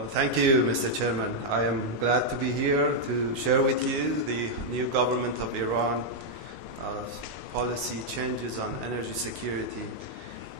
Well, thank you, Mr. Chairman. I am glad to be here to share with you the new government of Iran policy changes on energy security.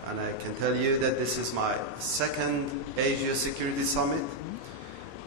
And I can tell you that this is my second Asia Security Summit.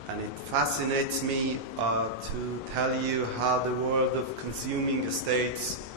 And it fascinates me to tell you how the world of consuming states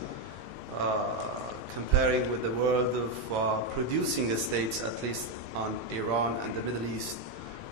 comparing with the world of producing states, at least on Iran and the Middle East,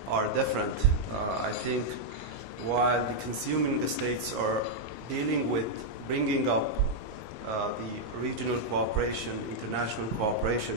are different. I think while the consuming states are dealing with bringing up the regional cooperation, international cooperation,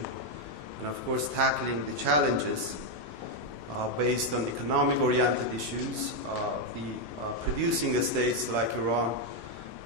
and of course tackling the challenges based on economic-oriented issues, the producing states like Iran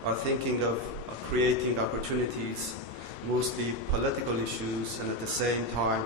are thinking of creating opportunities, mostly political issues, and at the same time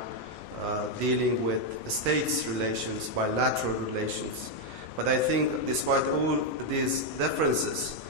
dealing with states' relations, bilateral relations. But I think despite all these differences,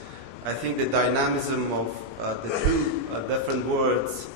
I think the dynamism of the two different worlds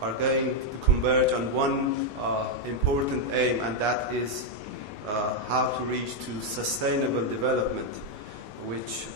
are going to converge on one important aim, and that is how to reach to sustainable development, which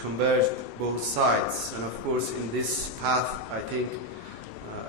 converged both sides. And of course, in this path, I think,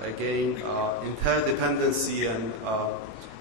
again, interdependency and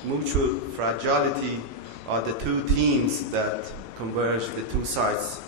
mutual fragility are the two themes that converge the two sides.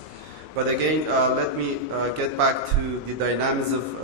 But again, let me get back to the dynamism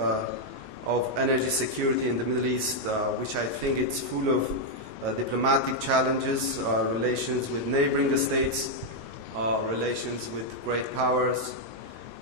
of energy security in the Middle East, which I think it's full of diplomatic challenges, relations with neighboring states, relations with great powers,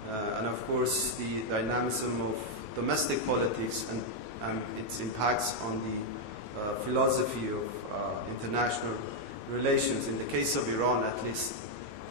and of course the dynamism of domestic politics and its impacts on the philosophy of international relations. In the case of Iran, at least,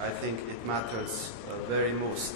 I think it matters very most.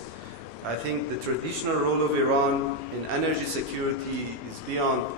I think the traditional role of Iran in energy security is beyond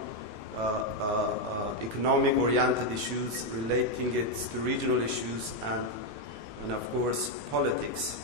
economic-oriented issues, relating it to regional issues and of course, politics.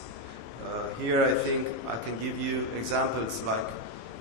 Here, I think I can give you examples like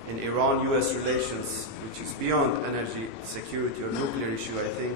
in Iran-US relations, which is beyond energy security or nuclear issue. I think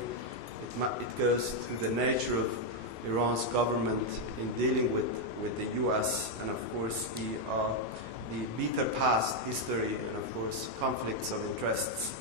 it goes to the nature of Iran's government in dealing with the US, and of course the bitter past history, and of course conflicts of interests.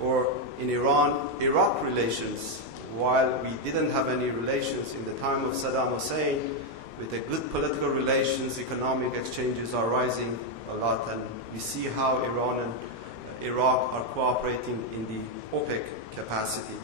Or in Iran-Iraq relations, while we didn't have any relations in the time of Saddam Hussein, with the good political relations, economic exchanges are rising a lot, and we see how Iran and Iraq are cooperating in the OPEC capacity.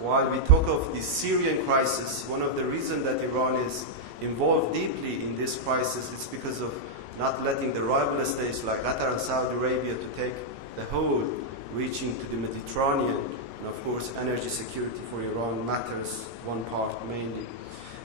While we talk of the Syrian crisis, one of the reasons that Iran is involved deeply in this crisis is because of not letting the rival states like Qatar and Saudi Arabia to take the whole, reaching to the Mediterranean. And of course, energy security for Iran matters one part mainly.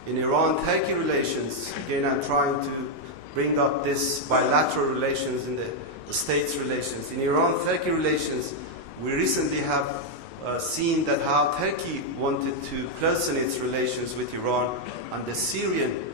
In Iran-Turkey relations, again, I'm trying to bring up this bilateral relations in the states' relations. In Iran-Turkey relations, we recently have seen that how Turkey wanted to closen its relations with Iran on the Syrian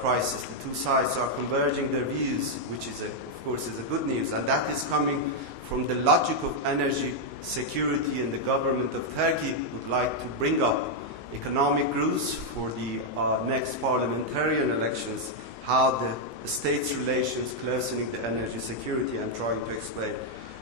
crisis. The two sides are converging their views, which is, of course, is a good news. And that is coming from the logic of energy security, and the government of Turkey would like to bring up economic growth for the next parliamentarian elections, how the states' relations closening the energy security I'm trying to explain.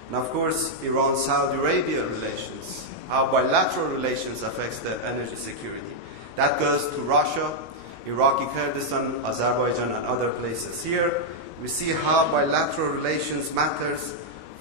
And of course, Iran-Saudi Arabia relations, how bilateral relations affects the energy security. That goes to Russia, Iraqi Kurdistan, Azerbaijan, and other places. Here, we see how bilateral relations matters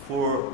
for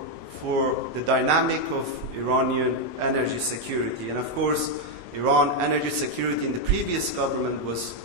the dynamic of Iranian energy security. And of course, Iran energy security in the previous government was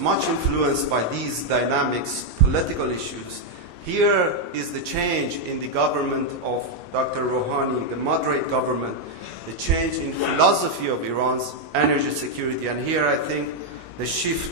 much influenced by these dynamics, political issues. Here is the change in the government of Dr. Rouhani, the moderate government, the change in philosophy of Iran's energy security. And here I think the shift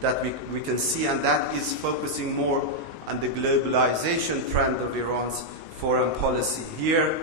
that we can see, and that is focusing more on the globalization trend of Iran's foreign policy. Here,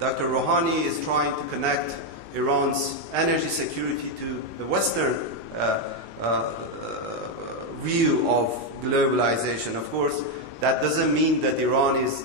Dr. Rouhani is trying to connect Iran's energy security to the Western view of globalization. Of course, that doesn't mean that Iran is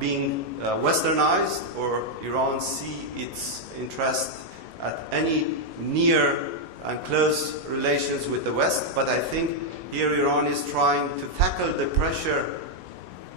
being westernized, or Iran see its interest at any near and close relations with the West, but I think here Iran is trying to tackle the pressure,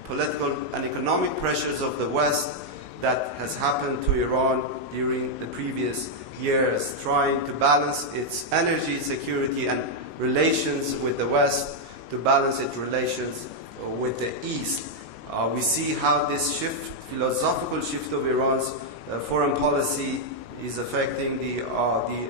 political and economic pressures of the West that has happened to Iran during the previous years, trying to balance its energy security and relations with the West to balance its relations with the East. We see how this shift, philosophical shift of Iran's foreign policy is affecting the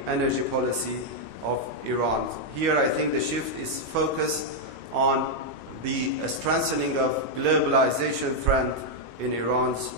energy policy of Iran. Here I think the shift is focused on the strengthening of globalization trend in Iran's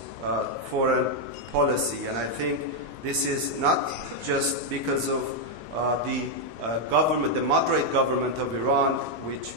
foreign policy. And I think this is not just because of the government, the moderate government of Iran, which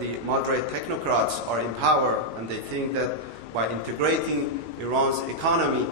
the moderate technocrats are in power, and they think that by integrating Iran's economy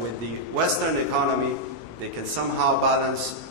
with the Western economy, they can somehow balance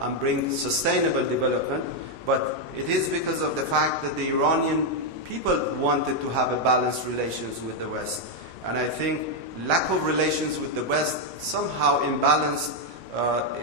and bring sustainable development. But it is because of the fact that the Iranian people wanted to have a balanced relations with the West. And I think lack of relations with the West somehow imbalanced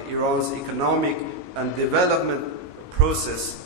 Iran's economic and development process.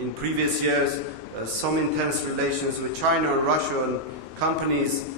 In previous years, some intense relations with China and Russia and companies,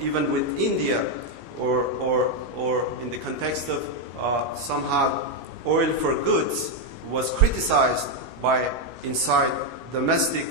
even with India, or in the context of somehow oil for goods, was criticized by inside domestic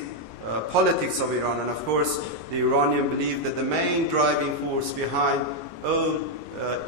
politics of Iran. And of course, the Iranian believe that the main driving force behind all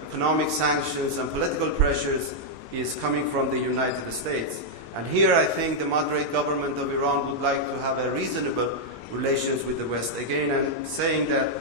economic sanctions and political pressures is coming from the United States. And here I think the moderate government of Iran would like to have a reasonable relations with the West. Again, I'm saying that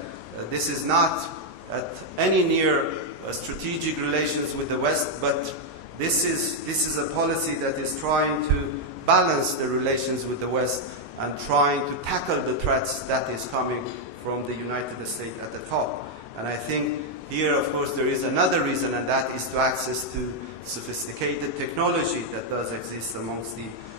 this is not at any near strategic relations with the West, but this is a policy that is trying to balance the relations with the West and trying to tackle the threats that is coming from the United States at the top. And I think here, of course, there is another reason, and that is to access to sophisticated technology that does exist amongst the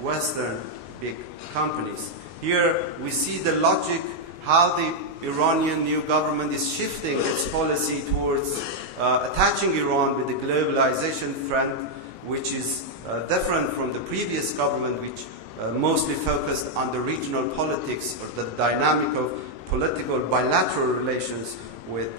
Western big companies. Here we see the logic, how the Iranian new government is shifting its policy towards attaching Iran with the globalization trend, which is different from the previous government, which mostly focused on the regional politics or the dynamic of political bilateral relations with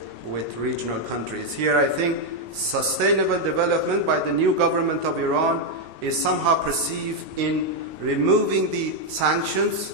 regional countries. Here I think sustainable development by the new government of Iran is somehow perceived in removing the sanctions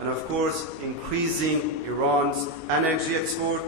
and of course increasing Iran's energy export,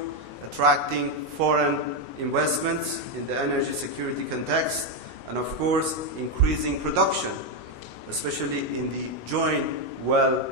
attracting foreign investments in the energy security context, and of course increasing production, especially in the joint well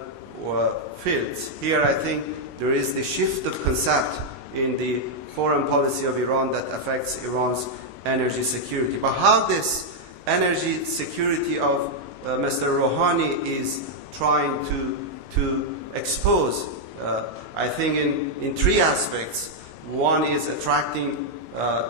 fields. Here I think there is the shift of concept in the foreign policy of Iran that affects Iran's energy security. But how this energy security of Mr. Rouhani is trying to expose, I think in three aspects. One is attracting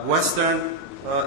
Western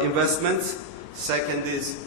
investments. Second is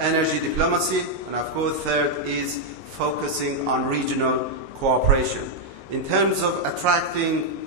energy diplomacy. And of course, third is focusing on regional cooperation. In terms of attracting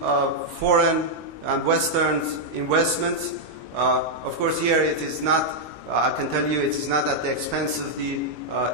foreign and Western investments, of course here it is not, I can tell you it is not at the expense of the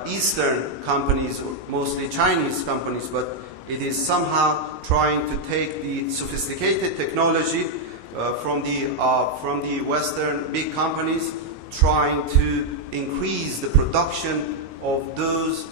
Eastern companies, or mostly Chinese companies, but it is somehow trying to take the sophisticated technology from the Western big companies, trying to increase the production of those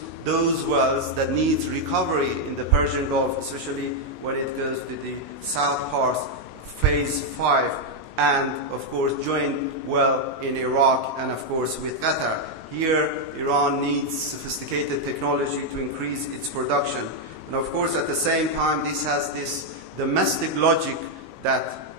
wells that needs recovery in the Persian Gulf, especially when it goes to the South Pars Phase 5, and of course joint well in Iraq and of course with Qatar. Here Iran needs sophisticated technology to increase its production. And of course at the same time this has this domestic logic that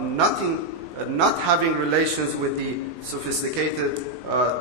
not having relations with the sophisticated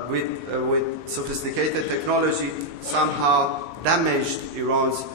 with sophisticated technology somehow damaged Iran's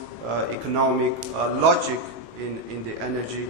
economic logic in the energy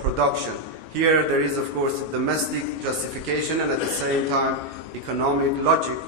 production. Here there is of course domestic justification and at the same time economic logic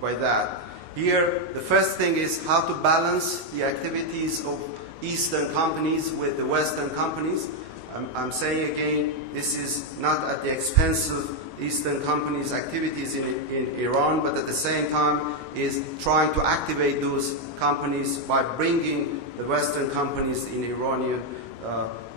by that. Here the first thing is how to balance the activities of Eastern companies with the Western companies. I'm saying again, this is not at the expense of Eastern companies' activities in Iran, but at the same time is trying to activate those companies by bringing the Western companies in Iranian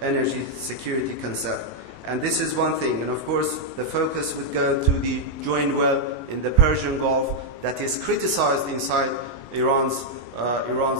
energy security concept. And this is one thing. And of course, the focus would go to the joint well in the Persian Gulf that is criticized inside Iran's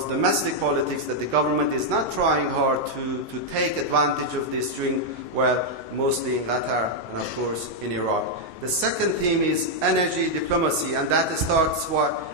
domestic politics, that the government is not trying hard to take advantage of this joint well, mostly in Qatar and of course in Iraq. The second theme is energy diplomacy, and that starts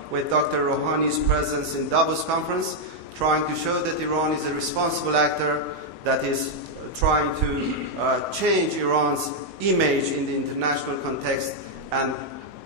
with Dr. Rouhani's presence in Davos conference, trying to show that Iran is a responsible actor that is trying to change Iran's image in the international context, and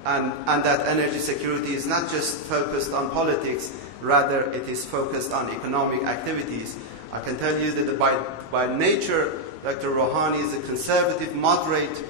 that energy security is not just focused on politics, rather it is focused on economic activities. I can tell you that by nature, Dr. Rouhani is a conservative, moderate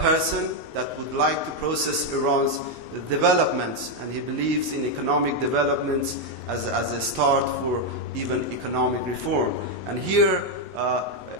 person that would like to process Iran's developments, and he believes in economic developments as a start for even economic reform. And here,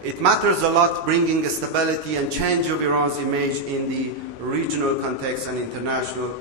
it matters a lot bringing stability and change of Iran's image in the regional context and international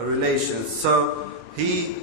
relations. So he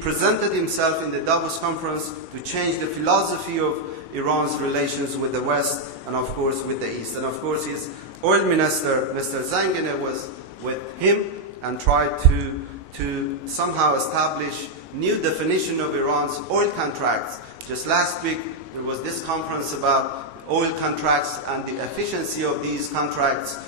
presented himself in the Davos conference to change the philosophy of Iran's relations with the West and of course with the East. And of course his oil minister, Mr. Zanganeh, was with him and tried to somehow establish new definition of Iran's oil contracts. Just last week there was this conference about oil contracts and the efficiency of these contracts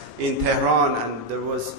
in Tehran, and there was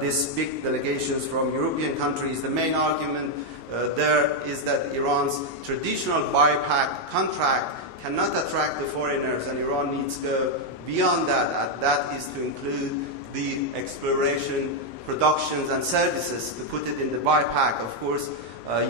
this big delegations from European countries. The main argument there is that Iran's traditional BIPAC contract cannot attract the foreigners, and Iran needs to go beyond that, and that is to include the exploration, productions and services, to put it in the BIPAC. Of course,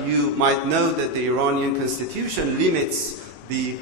you might know that the Iranian constitution limits the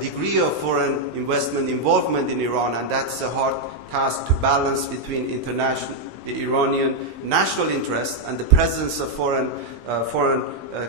degree of foreign investment involvement in Iran, and that's a hard task to balance between the Iranian national interest and the presence of foreign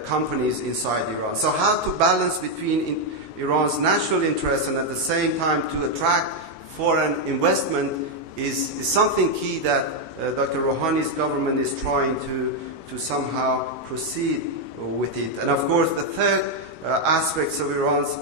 companies inside Iran. So how to balance between Iran's national interest and at the same time to attract foreign investment is something key that Dr. Rouhani's government is trying to somehow proceed with it. And of course, the third aspects of Iran's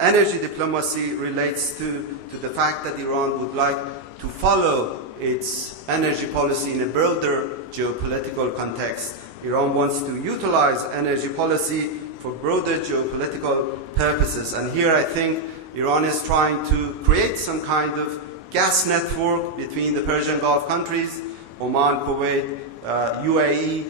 energy diplomacy relates to the fact that Iran would like to follow its energy policy in a broader geopolitical context. Iran wants to utilize energy policy for broader geopolitical purposes. And here I think Iran is trying to create some kind of gas network between the Persian Gulf countries, Oman, Kuwait, UAE,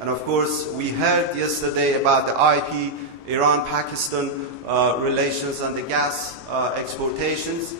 and of course we heard yesterday about the IP, Iran-Pakistan relations and the gas exportations,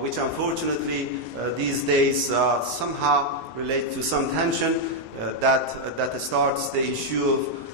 which unfortunately these days somehow relate to some tension that starts the issue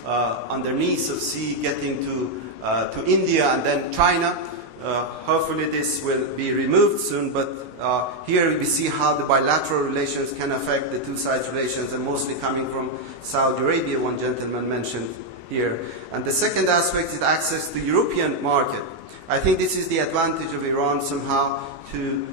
of underneath of sea getting to India and then China. Hopefully this will be removed soon, but here we see how the bilateral relations can affect the two sides' relations, and mostly coming from Saudi Arabia, one gentleman mentioned here. And the second aspect is access to European market. I think this is the advantage of Iran somehow to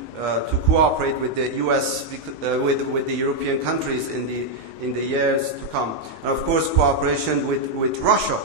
cooperate with the US, with the European countries in the years to come. And of course, cooperation with Russia.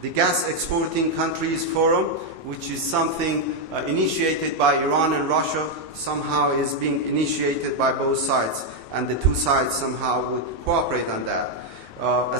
The Gas Exporting Countries Forum, which is something initiated by Iran and Russia, somehow is being initiated by both sides, and the two sides somehow would cooperate on that.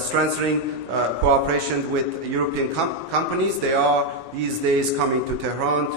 Strengthening cooperation with European companies. They are these days coming to Tehran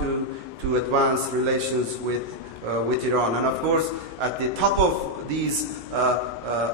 to advance relations with Iran. And of course, at the top of these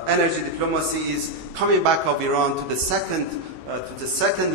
energy diplomacy is coming back of Iran to the second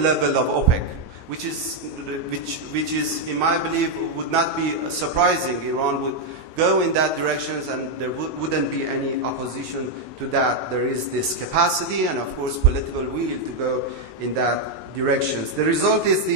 level of OPEC, which is, in my belief, would not be surprising. Iran would go in that direction, and there wouldn't be any opposition to that. There is this capacity and, of course, political will to go in that direction. The result is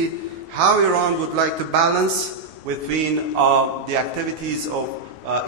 how Iran would like to balance between the activities of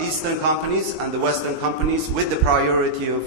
Eastern companies and the Western companies, with the priority of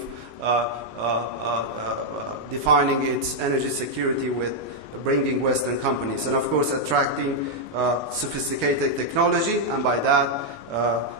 defining its energy security with bringing Western companies, and of course attracting sophisticated technology, and by that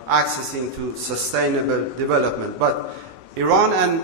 accessing to sustainable development. But Iran and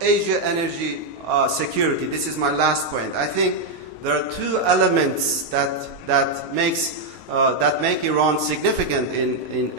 Asia energy security, this is my last point. I think there are two elements that make Iran significant in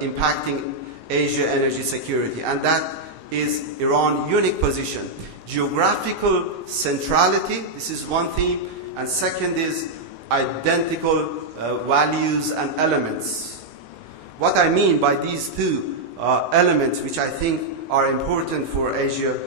impacting Asia energy security, and that is Iran's unique position. Geographical centrality, this is one theme, and second is identical values and elements. What I mean by these two elements, which I think are important for Asia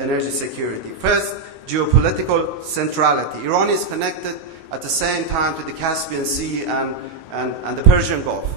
energy security. First, geopolitical centrality. Iran is connected at the same time to the Caspian Sea and the Persian Gulf,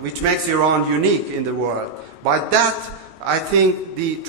which makes Iran unique in the world. By that, I think the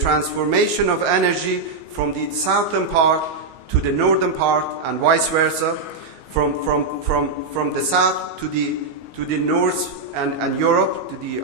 transformation of energy from the southern part to the northern part and vice versa, from the south to the north and Europe, to the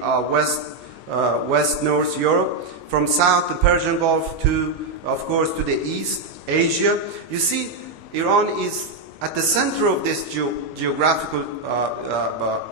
west-north Europe, from south the Persian Gulf to, of course, to the east, Asia. You see, Iran is at the center of this geographical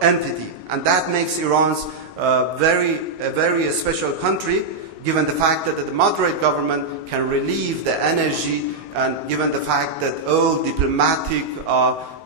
entity, and that makes Iran a very special country, given the fact that the moderate government can relieve the energy, and given the fact that all diplomatic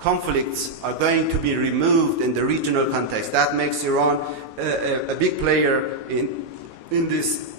conflicts are going to be removed in the regional context. That makes Iran a big player in this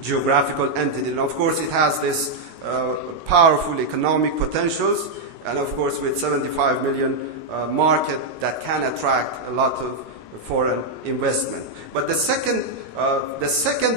geographical entity. And of course it has this powerful economic potentials, and of course with 75 million market that can attract a lot of foreign investment. But the second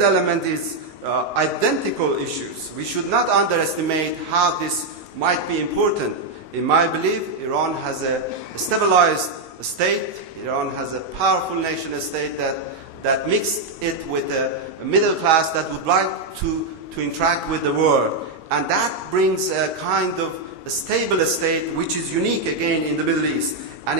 element is identical issues. We should not underestimate how this might be important. In my belief, Iran has a stabilized state. Iran has a powerful nation state that mixed it with a middle class that would like to interact with the world. And that brings a kind of a stable state which is unique again in the Middle East. And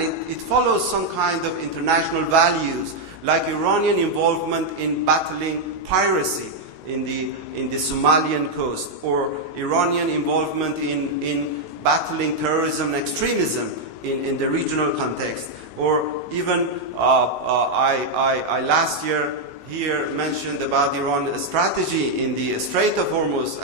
it follows some kind of international values, like Iranian involvement in battling piracy in the Somalian coast, or Iranian involvement in battling terrorism and extremism in the regional context. Or even I last year here mentioned about Iran's strategy in the Strait of Hormuz,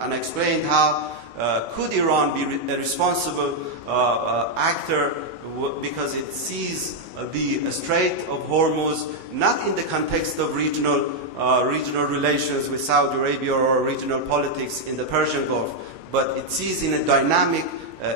and explained how could Iran be a responsible actor, because it sees the Strait of Hormuz not in the context of regional relations with Saudi Arabia or regional politics in the Persian Gulf, but it sees in a dynamic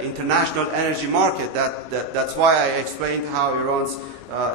international energy market. That's why I explained how Iran's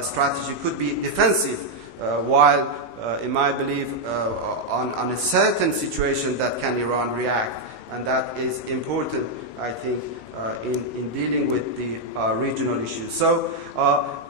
strategy could be defensive, while in my belief on a certain situation that can Iran react, and that is important, I think, in dealing with the regional issues. So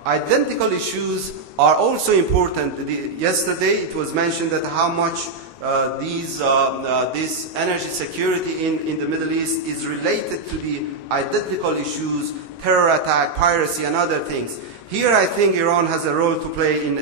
identical issues are also important. Yesterday it was mentioned that how much this energy security in the Middle East is related to the identical issues, terror attack, piracy, and other things. Here I think Iran has a role to play in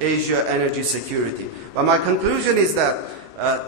Asia energy security. But my conclusion is that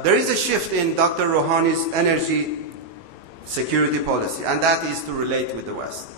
there is a shift in Dr. Rouhani's energy security policy, and that is to relate with the West.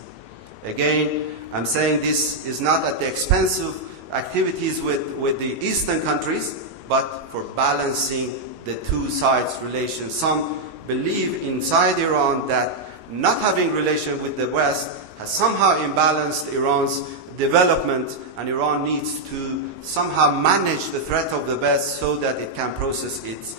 Again, I'm saying this is not at the expense of activities with the Eastern countries, but for balancing the two sides' relations. Some believe inside Iran that not having relation with the West has somehow imbalanced Iran's development, and Iran needs to somehow manage the threat of the West so that it can process its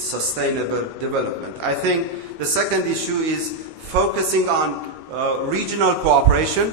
sustainable development. I think the second issue is focusing on regional cooperation.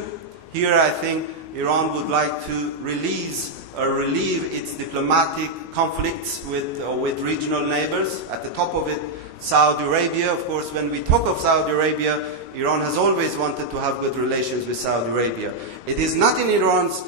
Here I think Iran would like to relieve its diplomatic conflicts with regional neighbors. At the top of it, Saudi Arabia. Of course, when we talk of Saudi Arabia, Iran has always wanted to have good relations with Saudi Arabia. It is not in Iran's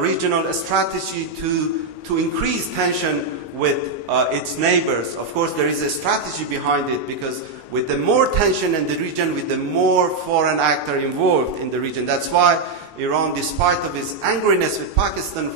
regional strategy to increase tension with its neighbors. Of course, there is a strategy behind it, because with the more tension in the region, with the more foreign actor involved in the region. That's why Iran, despite of its angriness with Pakistan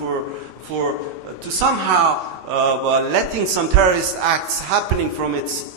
to somehow letting some terrorist acts happening from its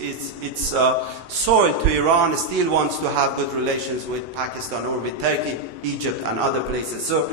soil to Iran, still wants to have good relations with Pakistan or with Turkey, Egypt, and other places. So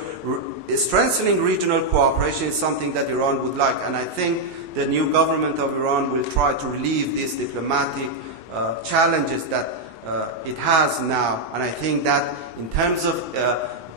strengthening regional cooperation is something that Iran would like, and I think the new government of Iran will try to relieve these diplomatic challenges that it has now. And I think that in terms of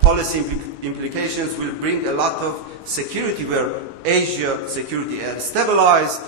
policy implications will bring a lot of security, where Asia security stabilize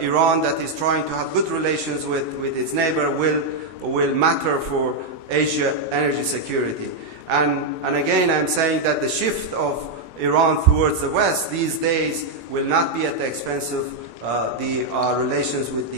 Iran, that is trying to have good relations with its neighbor, will matter for Asia energy security. And again, I'm saying that the shift of Iran towards the West these days will not be at the expense of the relations with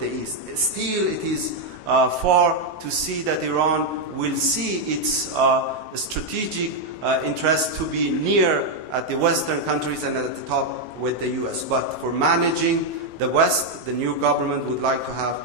the East. Still, it is far to see that Iran will see its strategic interest to be near at the Western countries and at the top with the US. But for managing the West, the new government would like to have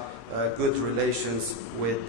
good relations with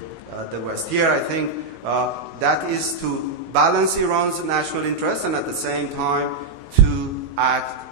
the West. Here, I think that is to balance Iran's national interests and at the same time to act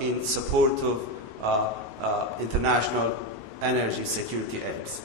in support of international energy security aims.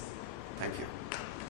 Thank you.